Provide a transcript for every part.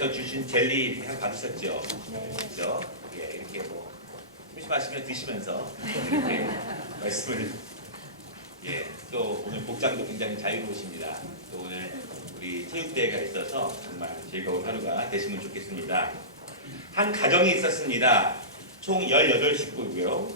어머니께서 주신 젤리 이렇게 받으셨죠? 네. 그렇죠? 예, 이렇게 뭐 심심하시면 드시면서 이렇게 말씀을 예, 또 오늘 복장도 굉장히 자유로우십니다. 또 오늘 우리 체육대회가 있어서 정말 즐거운 하루가 되시면 좋겠습니다. 한 가정이 있었습니다. 총 18식구고요.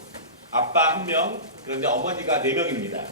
아빠 1명, 그런데 어머니가 4명입니다.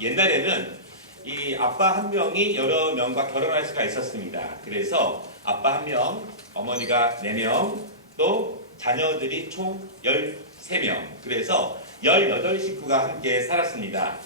옛날에는 이 아빠 1명이 여러 명과 결혼할 수가 있었습니다. 그래서 아빠 1명, 어머니가 4명, 또 자녀들이 총 13명. 그래서 18식구가 함께 살았습니다.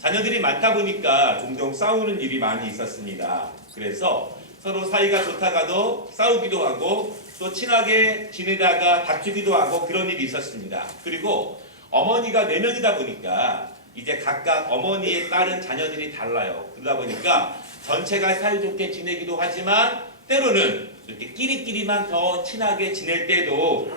자녀들이 많다 보니까 종종 싸우는 일이 많이 있었습니다. 그래서 서로 사이가 좋다가도 싸우기도 하고 또 친하게 지내다가 다투기도 하고 그런 일이 있었습니다. 그리고 어머니가 4명이다 보니까 이제 각각 어머니에 따른 자녀들이 달라요. 그러다 보니까 전체가 사이좋게 지내기도 하지만 때로는 이렇게 끼리끼리만 더 친하게 지낼 때도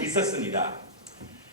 있었습니다.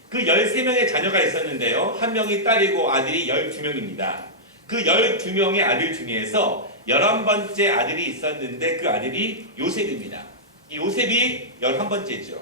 그 13명의 자녀가 있었는데요. 한 명이 딸이고 아들이 12명입니다. 그 12명의 아들 중에서 11번째 아들이 있었는데 그 아들이 요셉입니다. 이 요셉이 11번째죠.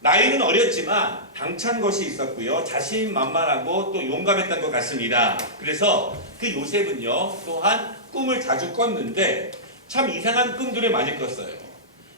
나이는 어렸지만 당찬 것이 있었고요. 자신만만하고 또 용감했던 것 같습니다. 그래서 그 요셉은요. 또한 꿈을 자주 꿨는데 참 이상한 꿈들을 많이 꿨어요.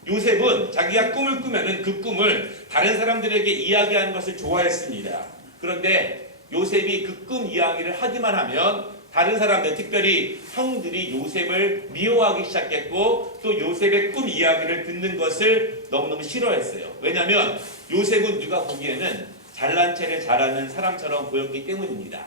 요셉은 자기가 꿈을 꾸면은 그 꿈을 다른 사람들에게 이야기하는 것을 좋아했습니다. 그런데 요셉이 그 꿈 이야기를 하기만 하면 다른 사람들, 특별히 형들이 요셉을 미워하기 시작했고 또 요셉의 꿈 이야기를 듣는 것을 너무너무 싫어했어요. 왜냐하면 요셉은 누가 보기에는 잘난 체를 잘하는 사람처럼 보였기 때문입니다.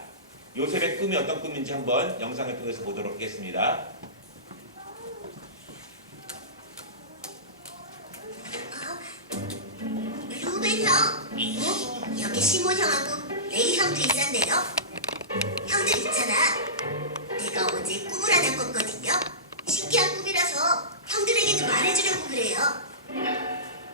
요셉의 꿈이 어떤 꿈인지 한번 영상을 통해서 보도록 하겠습니다. 루벤 형, 여기 시몬 형하고 레이 형도 있었네요. 형들 있잖아. 내가 어제 꿈을 하나 꿨거든요. 신기한 꿈이라서 형들에게도 말해주려고 그래요.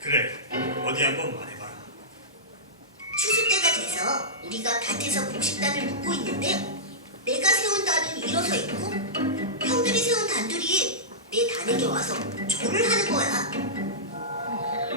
그래, 어디 한번 말해봐라. 추수 때가 돼서 우리가 밭에서 곡식단을 묶고 있는데 내가 세운 단은 일어서 있고 형들이 세운 단들이 내 단에게 와서 절을 하는 거야.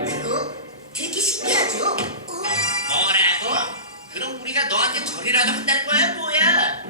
그거 되게 신기하죠? 뭐라고? 그럼 우리가 너한테 절이라도 한다는 거야 뭐야?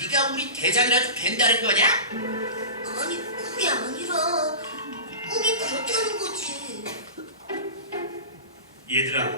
네가 우리 대장이라도 된다는 거냐? 아니 그게 아니라 꿈이 그렇다는 거지. 얘들아,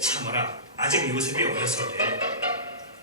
참아라. 아직 요셉이 어려서 그래.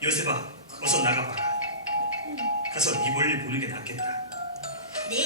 요셉아, 어서 나가봐라. 가서 네 볼일 보는 게 낫겠다. 네.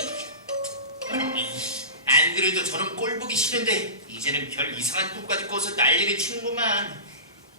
안 그래도 저는 꼴 보기 싫은데 이제는 별 이상한 꿈까지 꿔서 난리를 치는구만.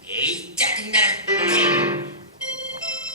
에이 짜증나.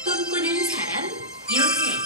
꿈꾸는 사람 요셉.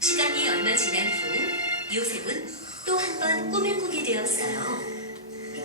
시간이 얼마 지난 후 요셉은 또 한 번 꿈을 꾸게 되었어요.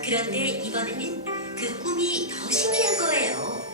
그런데 이번에는 그 꿈이 더 신기한 거예요.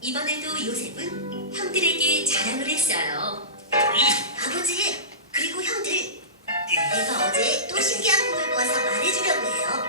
이번에도 요셉은 형들에게 자랑을 했어요. 아버지, 그리고 형들, 내가 어제 또 신기한 꿈을 꿔서 말해주려고 해요.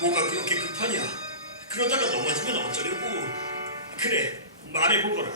뭐가 그렇게 급하냐? 그러다가 넘어지면 어쩌려고? 그래, 말해보거라.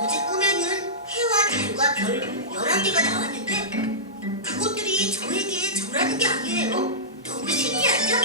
어제 꿈에는 해와 달과 별 11개가 나왔는데 그것들이 저에게 절하는 게 아니에요. 너무 신기하죠?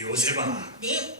요셉아, 네,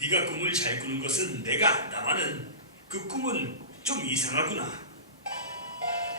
네가 꿈을 잘 꾸는 것은 내가 안다마는 그 꿈은 좀 이상하구나.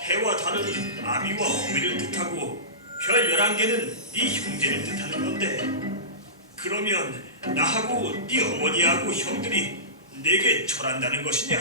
해와 달은 아비와 어미를 뜻하고 별 11개는 네 형제를 뜻하는 건데 그러면 나하고 네 어머니하고 형들이 내게 절한다는 것이냐?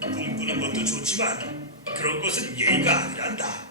꿈꾸는 것도 좋지만 그런 것은 예의가 아니란다.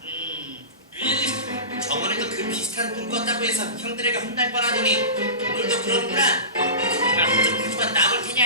저번에도 그 비슷한 꿈 꿨다고 해서 형들에게 혼날 뻔하더니 오늘도 그러는구나. 정말 좀 하지만 나볼 테냐?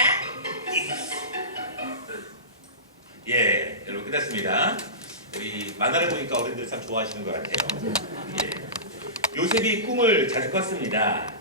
예, 여러분 끝났습니다. 우리 만화를 보니까 어른들 참 좋아하시는 것 같아요. 예. 요셉이 꿈을 자주 꿨습니다.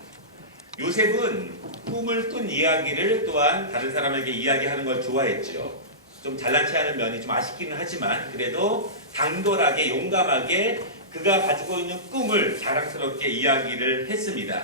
요셉은 꿈을 꾼 이야기를 또한 다른 사람에게 이야기하는 걸 좋아했죠. 좀 잘난 체하는 면이 좀 아쉽기는 하지만 그래도 당돌하게 용감하게 그가 가지고 있는 꿈을 자랑스럽게 이야기를 했습니다.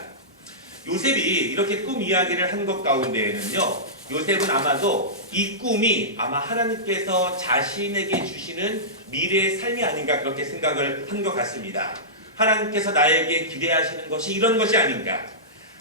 요셉이 이렇게 꿈 이야기를 한 것 가운데에는요, 요셉은 아마도 이 꿈이 아마 하나님께서 자신에게 주시는 미래의 삶이 아닌가 그렇게 생각을 한 것 같습니다. 하나님께서 나에게 기대하시는 것이 이런 것이 아닌가.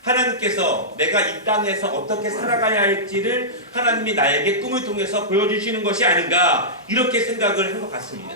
하나님께서 내가 이 땅에서 어떻게 살아가야 할지를 하나님이 나에게 꿈을 통해서 보여주시는 것이 아닌가 이렇게 생각을 한 것 같습니다.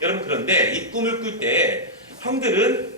여러분 그런데 이 꿈을 꿀 때 형들은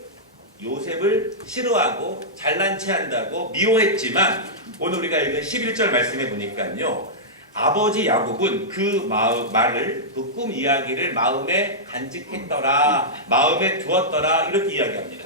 요셉을 싫어하고 잘난 체 한다고 미워했지만 오늘 우리가 읽은 11절 말씀해 보니까요. 아버지 야곱은 그 말을 그 꿈 이야기를 마음에 간직했더라. 마음에 두었더라. 이렇게 이야기합니다.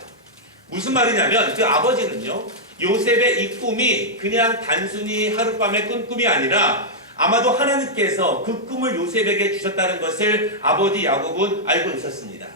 무슨 말이냐면 그 아버지는요. 요셉의 이 꿈이 그냥 단순히 하룻밤에 꾼 꿈이 아니라 아마도 하나님께서 그 꿈을 요셉에게 주셨다는 것을 아버지 야곱은 알고 있었습니다.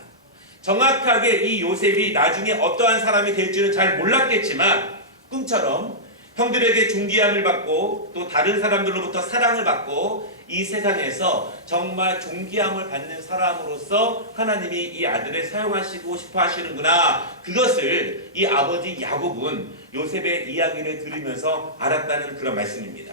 정확하게 이 요셉이 나중에 어떠한 사람이 될지는 잘 몰랐겠지만 꿈처럼 형들에게 존귀함을 받고 또 다른 사람들로부터 사랑을 받고 이 세상에서 정말 존귀함을 받는 사람으로서 하나님이 이 아들을 사용하시고 싶어 하시는구나. 그것을 이 아버지 야곱은 요셉의 이야기를 들으면서 알았다는 그런 말씀입니다.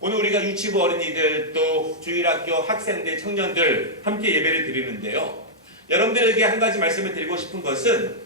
오늘 우리가 유치부 어린이들 또 주일학교 학생들 청년들 함께 예배를 드리는데요. 여러분들에게 한 가지 말씀을 드리고 싶은 것은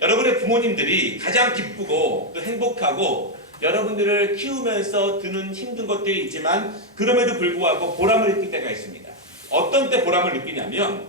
여러분의 부모님들이 가장 기쁘고 또 행복하고 여러분들을 키우면서 드는 힘든 것들이 있지만 그럼에도 불구하고 보람을 느낄 때가 있습니다. 어떤 때 보람을 느끼냐면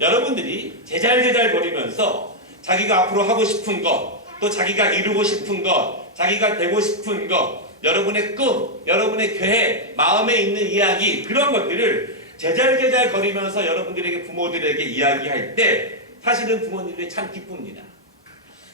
여러분들이 제잘제잘 거리면서 자기가 앞으로 하고 싶은 것, 또 자기가 이루고 싶은 것, 자기가 되고 싶은 것, 여러분의 꿈, 여러분의 계획, 마음에 있는 이야기 그런 것들을 제잘제잘 거리면서 여러분들에게 부모들에게 이야기할 때 사실은 부모님들이 참 기쁩니다.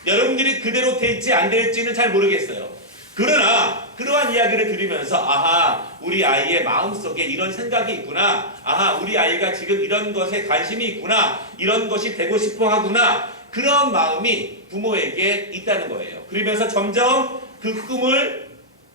여러분들이 그대로 될지 안 될지는 잘 모르겠어요. 그러나 그러한 이야기를 들으면서 아하 우리 아이의 마음속에 이런 생각이 있구나. 아하 우리 아이가 지금 이런 것에 관심이 있구나. 이런 것이 되고 싶어 하구나. 그런 마음이 부모에게 있다는 거예요. 그러면서 점점 그 꿈을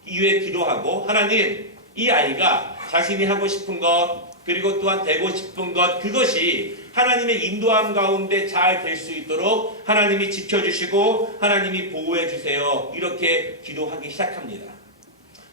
위해 기도하고 하나님 이 아이가 자신이 하고 싶은 것 그리고 또한 되고 싶은 것 그것이 하나님의 인도함 가운데 잘 될 수 있도록 하나님이 지켜주시고 하나님이 보호해 주세요. 이렇게 기도하기 시작합니다.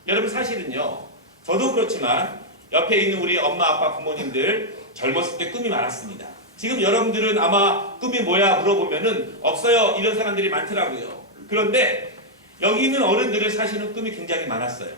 여러분 사실은요. 저도 그렇지만 옆에 있는 우리 엄마 아빠 부모님들 젊었을 때 꿈이 많았습니다. 지금 여러분들은 아마 꿈이 뭐야 물어보면은 없어요. 이런 사람들이 많더라고요. 그런데 여기 있는 어른들은 사실은 꿈이 굉장히 많았어요.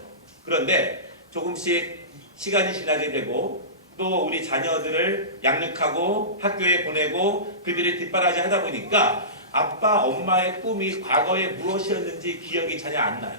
그런데 조금씩 시간이 지나게 되고 또 우리 자녀들을 양육하고 학교에 보내고 그들을 뒷바라지 하다 보니까 아빠 엄마의 꿈이 과거에 무엇이었는지 기억이 전혀 안 나요.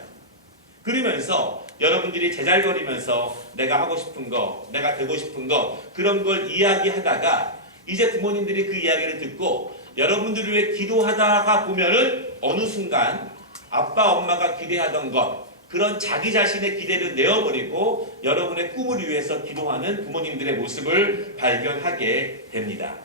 그러면서 여러분들이 제잘거리면서 내가 하고 싶은 거 내가 되고 싶은 거 그런 걸 이야기하다가 이제 부모님들이 그 이야기를 듣고 여러분들을 위해 기도하다가 보면은 어느 순간 아빠 엄마가 기대하던 것 그런 자기 자신의 기대를 내어버리고 여러분의 꿈을 위해서 기도하는 부모님들의 모습을 발견하게 됩니다.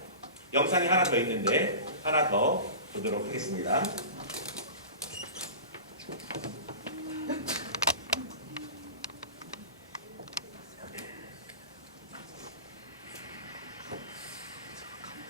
영상이 하나 더 있는데 하나 더 보도록 하겠습니다.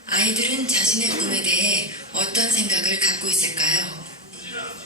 아이들은 자신의 꿈에 대해 어떤 생각을 갖고 있을까요?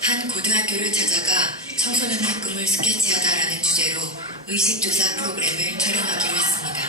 한 고등학교를 찾아가 청소년의 꿈을 스케치하다라는 주제로 의식조사 프로그램을 촬영하기로 했습니다.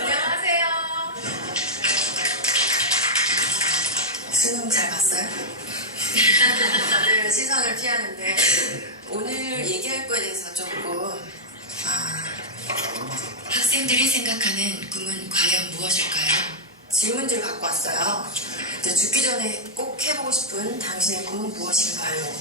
안녕하세요. 수능 잘 봤어요? 다들 시선을 피하는데 오늘 얘기할 거에 대해서 조금 학생들이 생각하는 꿈은 과연 무엇일까요? 질문지를 갖고 왔어요. 죽기 전에 꼭 해보고 싶은 당신의 꿈은 무엇인가요?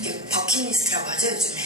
이게 버킷리스트라고 하죠, 요즘에.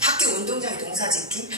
학교 운동장에 농사 짓기?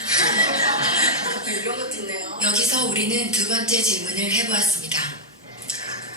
이런 것도 있네요. 여기서 우리는 두 번째 질문을 해보았습니다.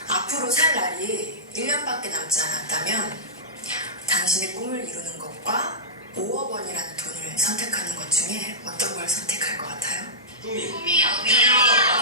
앞으로 살 날이 1년밖에 남지 않았다면 당신의 꿈을 이루는 것과 5억 원이라는 돈을 선택하는 것 중에 어떤 걸 선택할 것 같아요? 꿈이요.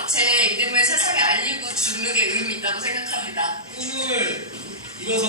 제 이름을 세상에 알리고 주는 게 의미 있다고 생각합니다. 꿈을 이뤄서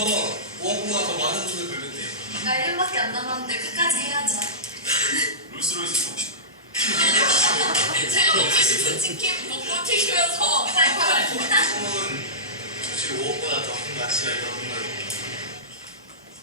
5억보다 더 많은 돈을 벌면 돼요. 나 1년밖에 안 남았는데 끝까지 해야죠. 롤스로이스 사고 싶어. 제가 먹고 싶은 치킨 먹고 튀기면서 살 거예요. 꿈은 솔직히 5억보다 더 큰 가치가 있다고 생각해요.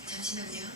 잠시만요.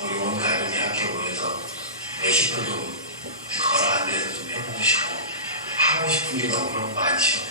우리 온 가족이 함께 모여서 외식도 좀 걸어간 데서 좀 해보고 싶고 하고 싶은 게 너무너무 많지요.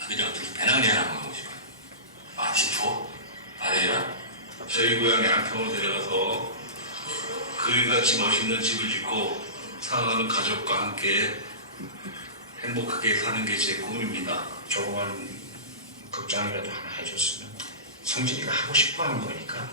아들이랑 둘이 배낭여행 한번 가고 싶어요. 마치포? 아들이랑? 저희 고향 양평으로 데려가서 그림같이 멋있는 집을 짓고 사랑하는 가족과 함께 행복하게 사는 게 제 꿈입니다. 조그만 극장이라도 하나 해줬으면 성진이가 하고 싶어 하는 거니까.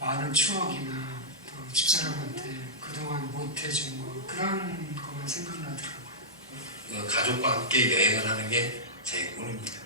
많은 추억이나 또 집사람한테 그동안 못해준 뭐 그런 것만 생각나더라고요. 가족과 함께 여행을 하는 게 제 꿈입니다.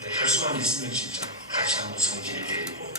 근데 할 수만 있으면 진짜 같이 한번 성진이 데리고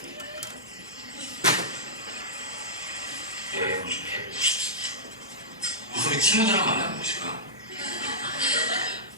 여행을 좀 해보고 싶습니다. 우리 친구들랑 만나보고 싶어요.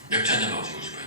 맥주 한잔 마시고 싶어요.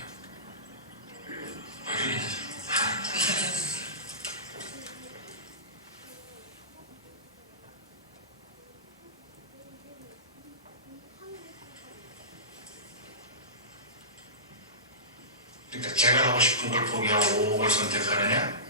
왜 그러냐? 그러니까 제가 하고 싶은 걸 포기하고 5억을 선택하느냐?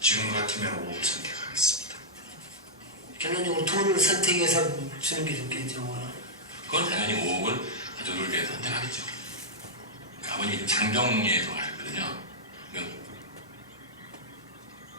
지금 같으면 5억 선택하겠습니다. 결론적으로 돈을 선택해서 주는 게 좋겠죠. 그건 당연히 5억을 가족을 위해서 선택하겠죠. 아버님이 장정리에서 가셨거든요.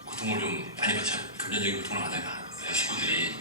고통을 좀 많이 받죠. 금전적인 고통을 받아요, 식구들이.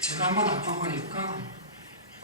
제가 한번 아파보니까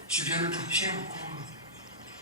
주변을 다 피해놓고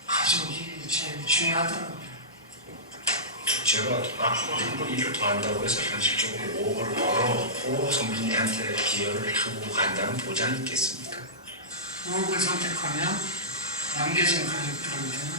가족이 제일 중요하더라고요. 제가 앞으로 일을 더 한다고 해서 현실적으로 5억을 벌어놓고 성빈이한테 기여를 하고 간다는 보장이 있겠습니까? 5억을 선택하면 남겨진 가족들한테는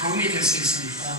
도움이 될 수 있으니까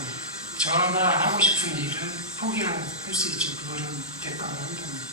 저가 하고 싶은 일을 포기할 수 있죠. 그거는 대가가 한다면.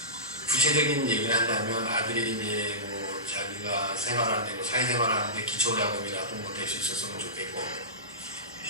구체적인 얘기를 한다면 아들이 이제 뭐 자기가 생활하는데 뭐 사회생활하는데 기초자금이 같은 거 될 수 있었으면 좋겠고.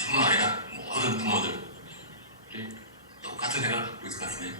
뿐만 아니라 모든 부모들이 똑같은 생각을 갖고 있을 것 같은데요.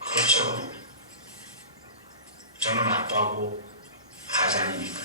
그렇죠. 저는 아빠고 가장이니까.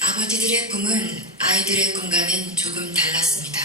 아버지들의 꿈은 아이들의 꿈과는 조금 달랐습니다.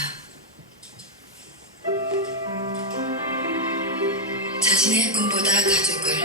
자신의 꿈보다 가족을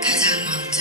가장 먼저,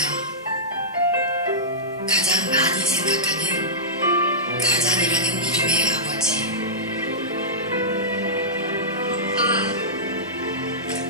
가장 많이 생각하는 가장이라는 이름의 아버지.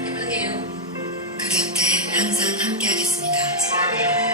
사랑해요. 그 곁에 항상 함께하겠습니다. 사랑해요.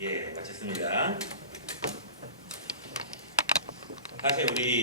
예, 마쳤습니다. 사실 우리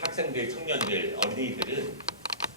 학생들, 청년들, 어린이들은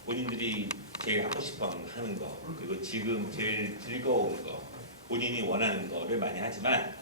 본인들이 제일 하고 싶어 하는 거, 그리고 지금 제일 즐거운 거, 본인이 원하는 거를 많이 하지만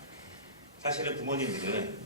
사실은 부모님들은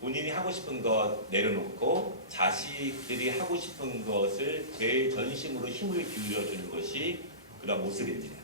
본인이 하고 싶은 것 내려놓고 자식들이 하고 싶은 것을 제일 전심으로 힘을 기울여주는 것이 그런 모습입니다.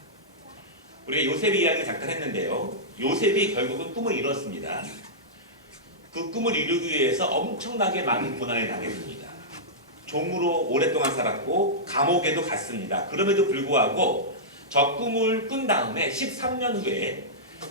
우리가 요셉 이야기 잠깐 했는데요. 요셉이 결국은 꿈을 이뤘습니다. 그 꿈을 이루기 위해서 엄청나게 많은 고난을 당했습니다. 종으로 오랫동안 살았고 감옥에도 갔습니다. 그럼에도 불구하고 저 꿈을 꾼 다음에 13년 후에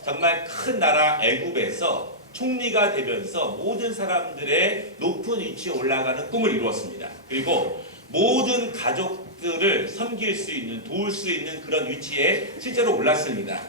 정말 큰 나라 애굽에서 총리가 되면서 모든 사람들의 높은 위치에 올라가는 꿈을 이루었습니다. 그리고 모든 가족들을 섬길 수 있는, 도울 수 있는 그런 위치에 실제로 올랐습니다.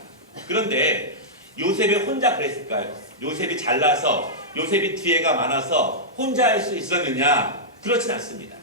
그런데 요셉이 혼자 그랬을까요? 요셉이 잘나서, 요셉이 뒤에가 많아서 혼자 할 수 있었느냐? 그렇진 않습니다.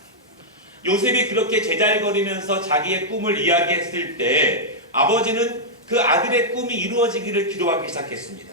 요셉이 그렇게 제잘거리면서 자기의 꿈을 이야기했을 때 아버지는 그 아들의 꿈이 이루어지기를 기도하기 시작했습니다.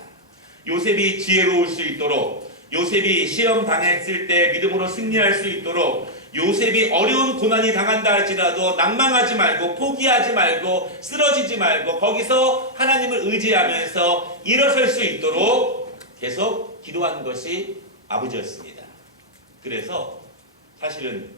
요셉이 지혜로울 수 있도록, 요셉이 시험 당했을 때 믿음으로 승리할 수 있도록, 요셉이 어려운 고난이 당한다 할지라도 낭망하지 말고 포기하지 말고 쓰러지지 말고 거기서 하나님을 의지하면서 일어설 수 있도록 계속 기도하는 것이 아버지였습니다. 그래서 사실은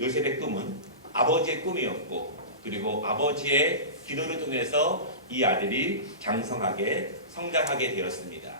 요셉의 꿈은 아버지의 꿈이었고, 그리고 아버지의 기도를 통해서 이 아들이 장성하게 성장하게 되었습니다.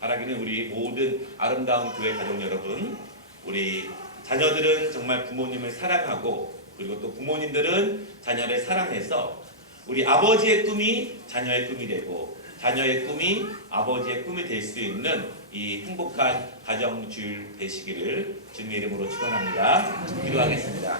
바라기는 우리 모든 아름다운 교회 가족 여러분, 우리 자녀들은 정말 부모님을 사랑하고, 그리고 또 부모님들은 자녀를 사랑해서 우리 아버지의 꿈이 자녀의 꿈이 되고, 자녀의 꿈이 아버지의 꿈이 될 수 있는 이 행복한 가정주일 되시기를 주님의 이름으로 축원합니다. 기도하겠습니다.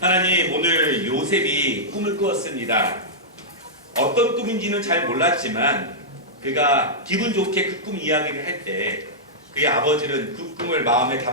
하나님, 오늘 요셉이 꿈을 꾸었습니다. 어떤 꿈인지는 잘 몰랐지만 그가 기분 좋게 그 꿈 이야기를 할 때 그의 아버지는 그 꿈을 마음에 담아